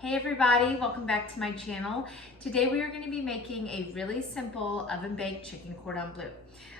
Hey everybody, welcome back to my channel. Today we are going to be making a really simple oven-baked chicken cordon bleu.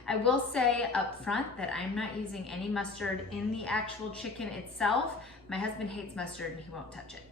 I will say up front that I'm not using any mustard in the actual chicken itself. My husband hates mustard and he won't touch it.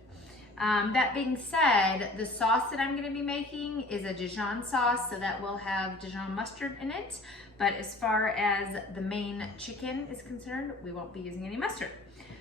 That being said, the sauce that I'm going to be making is a Dijon sauce, so that will have Dijon mustard in it. But as far as the main chicken is concerned, we won't be using any mustard.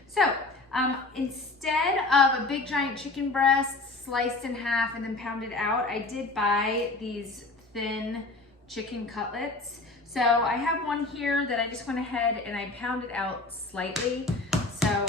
So instead of a big giant chicken breast sliced in half and then pounded out, I did buy these thin chicken cutlets. So I have one here that I just went ahead and I pounded out slightly. So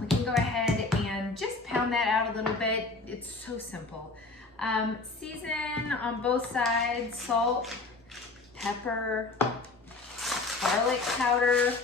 we can go ahead and just pound that out a little bit. It's so simple. Season on both sides, salt, pepper, garlic powder.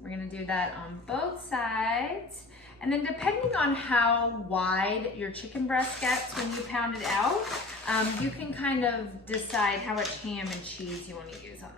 We're gonna do that on both sides. And then depending on how wide your chicken breast gets when you pound it out, you can kind of decide how much ham and cheese you wanna use on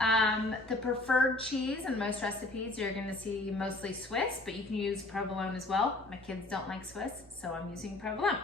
that. The preferred cheese in most recipes, you're gonna see mostly Swiss, but you can use provolone as well. My kids don't like Swiss, so I'm using provolone.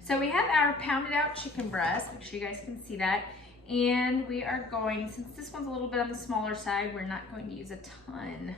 So we have our pounded out chicken breast. Make sure you guys can see that. And we are going, since this one's a little bit on the smaller side, we're not going to use a ton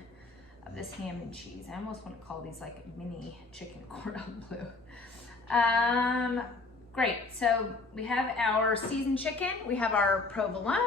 of this ham and cheese. I almost want to call these like mini chicken cordon bleu. Great, so we have our seasoned chicken, we have our provolone,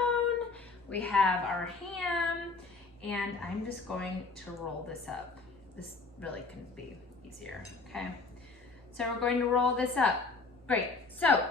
we have our ham, and I'm just going to roll this up. This really couldn't be easier, okay? So we're going to roll this up. Great, so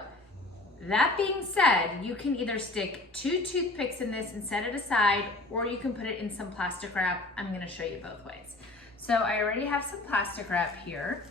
that being said, you can either stick 2 toothpicks in this and set it aside, or you can put it in some plastic wrap. I'm gonna show you both ways. So I already have some plastic wrap here,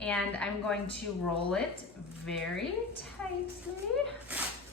and I'm going to roll it very tightly.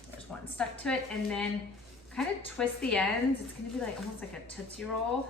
There's one stuck to it, and then kind of twist the ends. It's gonna be like almost like a Tootsie Roll,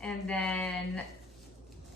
and then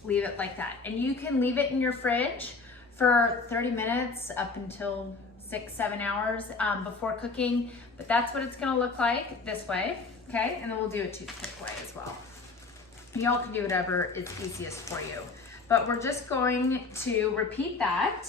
leave it like that. And you can leave it in your fridge for 30 minutes up until 6-7 hours before cooking, but that's what it's gonna look like this way, okay? And then we'll do a toothpick way as well. Y'all can do whatever is easiest for you. But we're just going to repeat that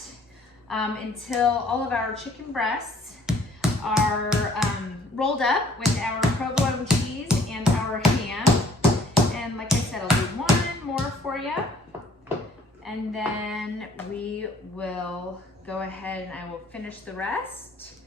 until all of our chicken breasts are rolled up with our provolone cheese and our ham. And like I said, I'll do one more for you. And then we will go ahead and I will finish the rest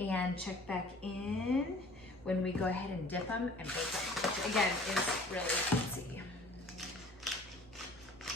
and check back in when we go ahead and dip them and bake them, which again is really easy.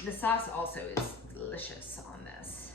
The sauce also is delicious on this.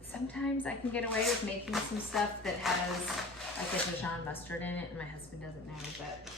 Sometimes I can get away with making some stuff that has like a Dijon mustard in it, and my husband doesn't know, but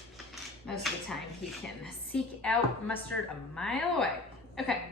most of the time he can seek out mustard a mile away. Okay.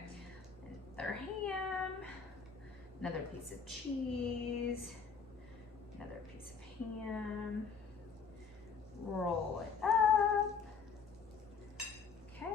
Another ham, another piece of cheese, another piece of ham, roll it up, okay.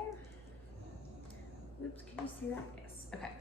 Oops, can you see that? Yes, okay.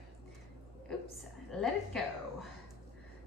Oops, let it go.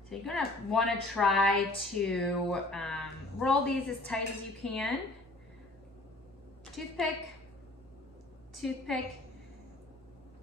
So you're gonna wanna try to roll these as tight as you can. Toothpick, toothpick,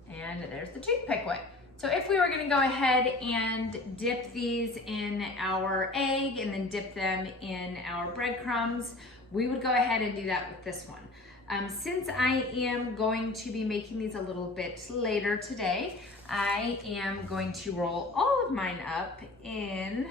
and there's the toothpick way. So if we were gonna go ahead and dip these in our egg and then dip them in our breadcrumbs, we would go ahead and do that with this one. Since I am going to be making these a little bit later today, I am going to roll all of mine up in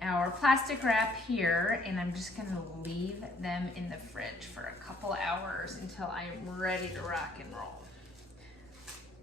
our plastic wrap here, and I'm just gonna leave them in the fridge for a couple hours until I'm ready to rock and roll.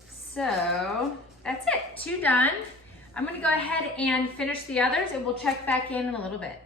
So that's it, 2 done. I'm gonna go ahead and finish the others and we'll check back in a little bit.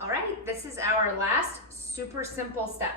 All right, this is our last super simple step.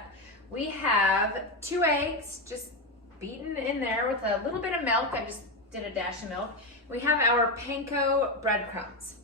We have 2 eggs just beaten in there with a little bit of milk. I just did a dash of milk. We have our Panko breadcrumbs.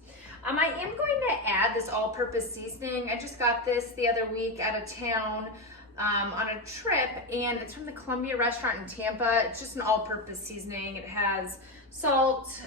I am going to add this all-purpose seasoning. I just got this the other week out of town. on a trip, and it's from the Columbia restaurant in Tampa. It's just an all-purpose seasoning. It has salt,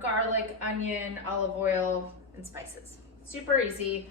garlic, onion, olive oil, and spices. Super easy.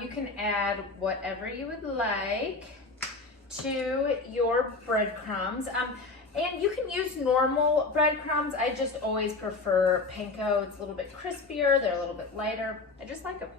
You can add whatever you would like to your breadcrumbs. And you can use normal breadcrumbs. I just always prefer Panko. It's a little bit crispier. They're a little bit lighter. I just like them.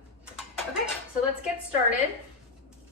Okay, so let's get started.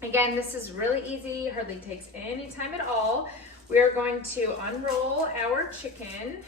Again, this is really easy, hardly takes any time at all. We are going to unroll our chicken,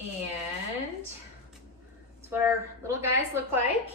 and that's what our little guys look like.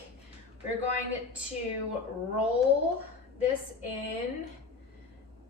We're going to roll this in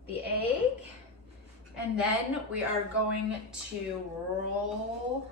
the egg, and then we are going to roll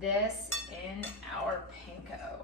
this in our Panko.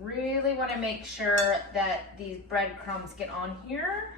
Really want to make sure that these breadcrumbs get on here,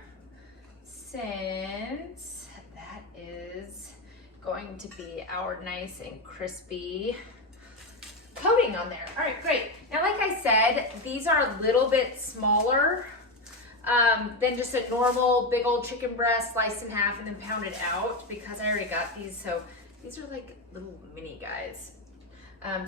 since that is going to be our nice and crispy coating on there. All right, great. Now, like I said, these are a little bit smaller than just a normal big old chicken breast sliced in half and then pounded out, because I already got these. So these are like little mini guys.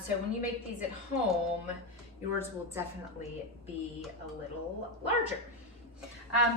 So when you make these at home, yours will definitely be a little larger.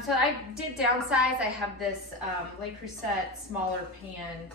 So I did downsize. I have this Le Creuset smaller pan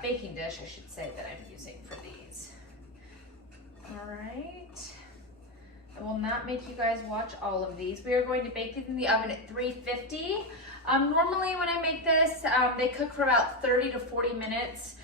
baking dish, I should say, that I'm using for these. All right. I will not make you guys watch all of these. We are going to bake these in the oven at 350. Normally when I make this, they cook for about 30 to 40 minutes.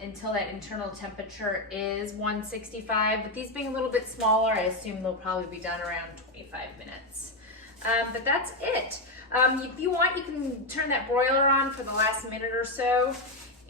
Until that internal temperature is 165, but these being a little bit smaller, I assume they'll probably be done around 25 minutes. But that's it. If you want, you can turn that broiler on for the last minute or so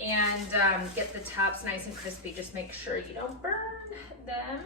and get the tops nice and crispy. Just make sure you don't burn them.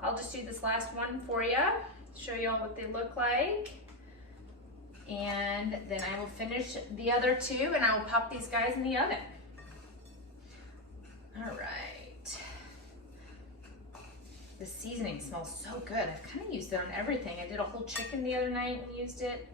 I'll just do this last one for you, show you all what they look like. And then I will finish the other two, and I will pop these guys in the oven. All right. The seasoning smells so good. I've kind of used it on everything. I did a whole chicken the other night and used it.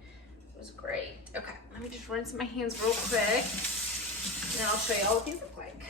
It was great. Okay, let me just rinse my hands real quick, and then I'll show you all what these look like.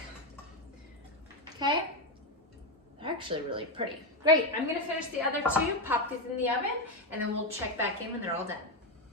Okay, they're actually really pretty. Great, I'm gonna finish the other two, pop these in the oven, and then we'll check back in when they're all done.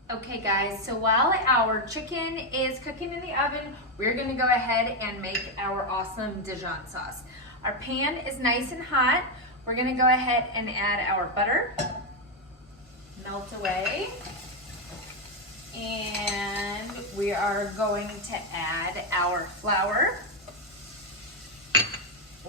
Okay guys, so while our chicken is cooking in the oven, we're gonna go ahead and make our awesome Dijon sauce. Our pan is nice and hot. We're gonna go ahead and add our butter, melt away, and we are going to add our flour.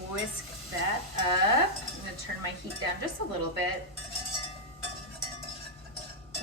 Whisk that up. I'm gonna turn my heat down just a little bit.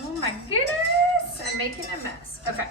Oh my goodness, I'm making a mess. Okay,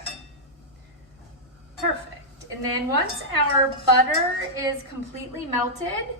perfect. And then once our butter is completely melted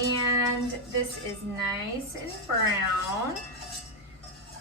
and this is nice and brown,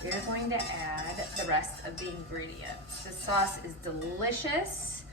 we're going to add the rest of the ingredients. This sauce is delicious.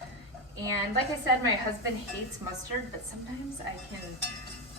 And like I said, my husband hates mustard, but sometimes I can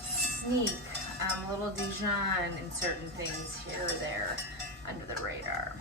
sneak a little Dijon in certain things here or there under the radar.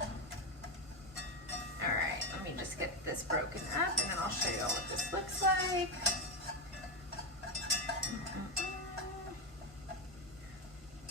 All right, let me just get this broken up, and then I'll show you all what this looks like.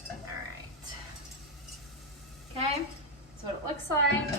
All right. Okay, that's what it looks like.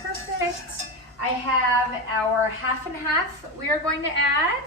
Perfect. I have our half and half we are going to add.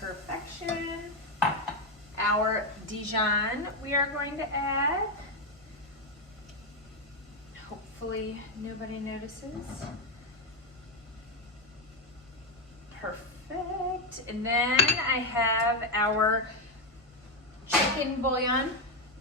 Perfection. Our Dijon we are going to add. Hopefully nobody notices. Perfect. And then I have our chicken bouillon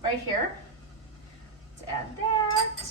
right here. Let's add that.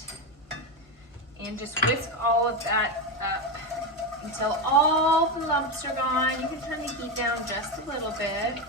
And just whisk all of that up until all the lumps are gone. You can turn the heat down just a little bit.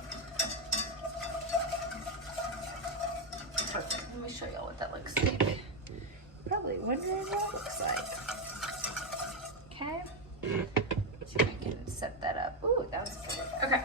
Perfect. Let me show you all what that looks like. You're probably wondering what it looks like. Okay. See if I can set that up. Ooh, that was good. Okay.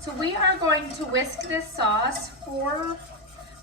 So we are going to whisk this sauce for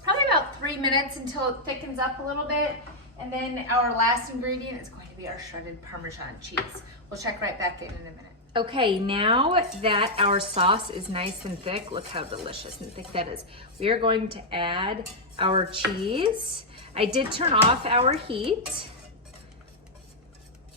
probably about 3 minutes until it thickens up a little bit. And then our last ingredient is going to be our shredded Parmesan cheese. We'll check right back in a minute. Okay, now that our sauce is nice and thick, look how delicious and thick that is. We are going to add our cheese. I did turn off our heat.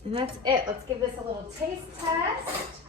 And that's it. Let's give this a little taste test.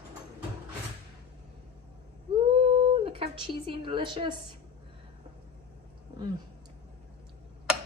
Ooh, look how cheesy and delicious.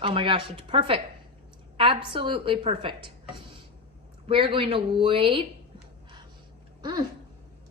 Oh my gosh, it's perfect. Absolutely perfect. We're going to wait.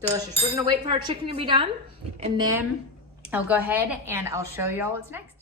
Delicious. We're gonna wait for our chicken to be done, and then I'll go ahead and I'll show you all what's next.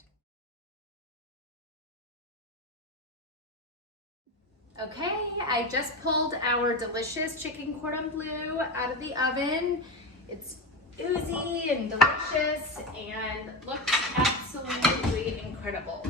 Okay, I just pulled our delicious chicken cordon bleu out of the oven. It's oozy and delicious and looks absolutely incredible.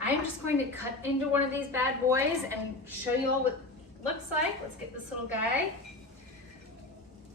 I'm just going to cut into one of these bad boys and show you all what it looks like. Let's get this little guy.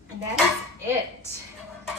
And that is it.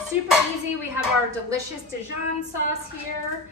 Super easy. We have our delicious Dijon sauce here,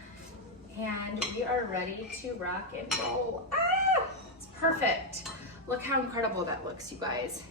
and we are ready to rock and roll. Ah, it's perfect. Look how incredible that looks, you guys.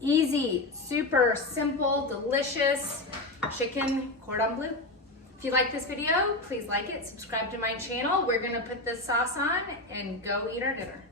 Easy, super simple, delicious chicken cordon bleu. If you like this video, please like it, subscribe to my channel. We're gonna put this sauce on and go eat our dinner.